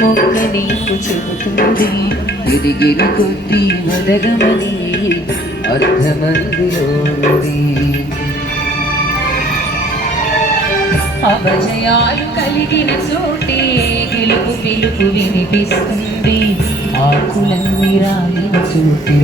మొక్క నీకు చెబుతుంది ఎదిగిన కొద్ది వదగమని అర్థమందులోని అపజయాలు కలిగిన చోటే గెలుపు పిలుపు వినిపిస్తుంది ఆకులన్నీ రాలిన చోటే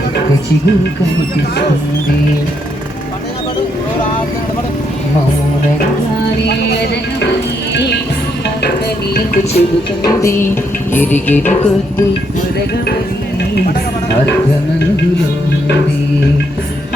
కొత్త చిగురు కనిపిస్తుంది మౌనంగానే ఎదగమని మొక్క నీకు చెబుతుంది ఎదిగిన కొద్ది వదగమని అర్థమందులోని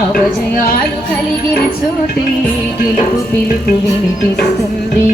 అపజయాలు కలిగిన చోటే గెలుపు పిలుపు వినిపిస్తుంది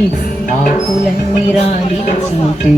ఆకులన్నీ రాలిన చోటే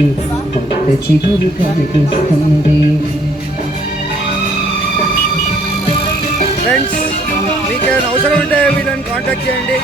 కొత్త చిగురు కనిపిస్తుంది. ఫ్రెండ్స్, మీకు ఏమైనా అవసరం ఉంటే వీళ్ళని కాంటాక్ట్ చేయండి.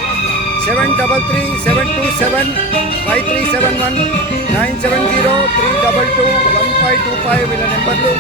73372537197032221525 వీళ్ళ నెంబర్లు.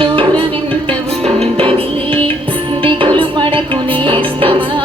దూరమెంత ఉందని దిగులు పడకునేస్తమా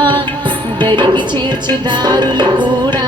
దరికి చేర్చుదారులు కూడా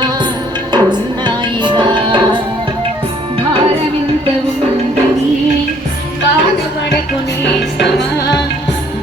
ఉన్నాయిగా. భారమెంత ఉందని బాధపడకునేస్తమా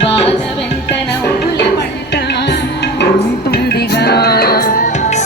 బాధ వెంట నవ్వుల పంట ఉంటుందిగా.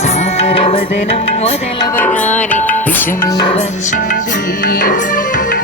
సాగరవదనం మొదలవగానే విషమే వచ్చింది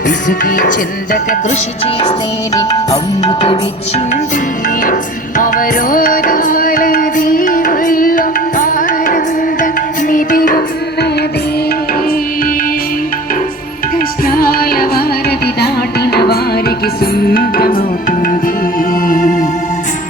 విసుగి చెందక కృషి చేస్తేనే అమృతమిచ్చింది. అవరోధాల దీవుల్లో ఆనంద నిధి ఉన్నది. కష్టాల వారధి దాటిన వారికి సొంతమవుతుంది.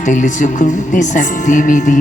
తెలుసుకుంటే సత్యమిది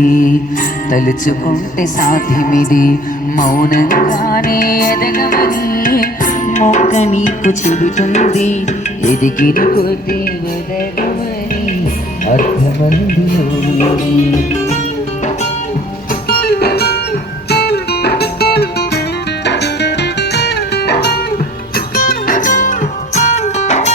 తలుచుకుంటే సాధ్యమిది మౌనంగానే ఎదగమని మొక్క నీకు చెబుతుంది ఎదిగిన కొద్ది వదగమని అర్థమందులోని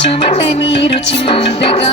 చెమట నీరు చిందగా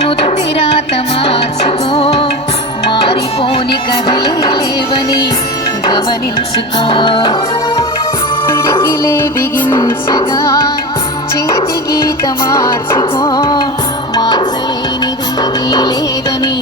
నుదుటి రాత మార్చుకో మారిపోని కథలే లేవని గమనించుకో. పిడికిలే బిగించగా చేతి గీత మార్చుకో మార్చలేనిది లేదని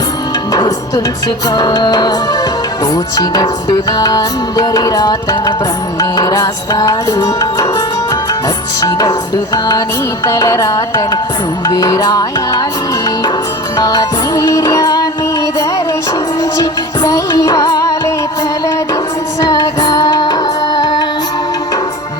గుర్తుంచుకో. తోచినట్టుగా అందరి రాతను బ్రహ్మే రాస్తాడు నచ్చినట్టుగా నీ తల రాతను నువ్వే రాయాలి. మా ధైర్యాన్ని దర్శించి దైవాలే తలదించగా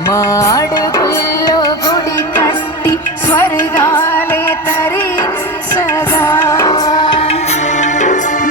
మా అడుగుల్లో గుడి కట్టి స్వర్గాలే తరించగా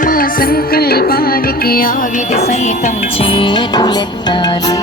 మా సంకల్పానికి ఆవిధి సైతం చేతులెత్తాలి.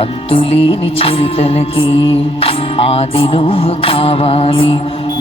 అంతులేని చరితలకి ఆది నువ్వు కావాలి.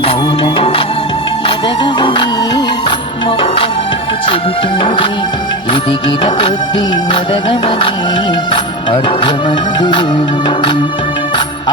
మౌనంగా ఎదగమని మొక్క చెబుతుంది ఎదిగిన కొద్ది ఎదగమని అర్థమందులోని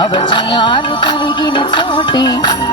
అవజయాలు కలిగిన చోటే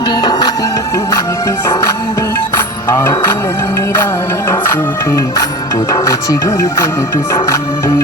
గెలుపు పిలుపు వినిపిస్తుంది ఆకులన్నీ రాలిన చోటే కొత్త చిగురు కనిపిస్తుంది.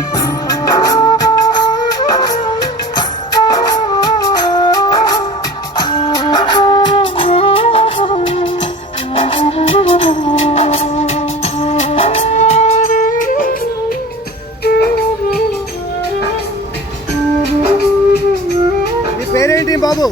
పేరేంటి బాబు?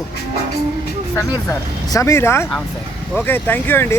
సమీర్ సార్. సమీరా? అవును సార్. ఓకే, థ్యాంక్ యూ అండి.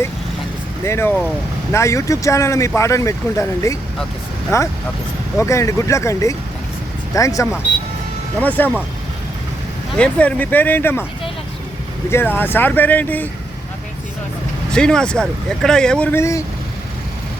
నేను నా యూట్యూబ్ ఛానల్ మీ పాటను పెట్టుకుంటానండి. Okay sir. ఓకే అండి, గుడ్ లక్ అండి. థ్యాంక్స్ అమ్మా. నమస్తే అమ్మా. ఏం పేరు మీ పేరు ఏంటమ్మా? విజయ్. ఆ సార్ పేరేంటి? శ్రీనివాస్ గారు. ఎక్కడ, ఏ ఊరు మీది?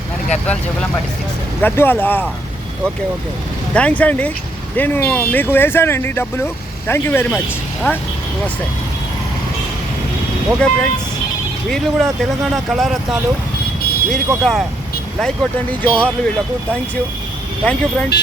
మరి గద్వాల జోగులాంబ డిస్ట్రిక్ట్ సార్. గద్వాలా? ఓకే ఓకే, థ్యాంక్స్ అండి. నేను మీకు వేశానండి డబ్బులు. Thank you very much. నమస్తే. ఓకే ఫ్రెండ్స్, వీళ్ళు కూడా తెలంగాణ కళారత్నాలు. వీరికి ఒక లైక్ కొట్టండి, జోహార్లు వీళ్ళకు. Thank you friends.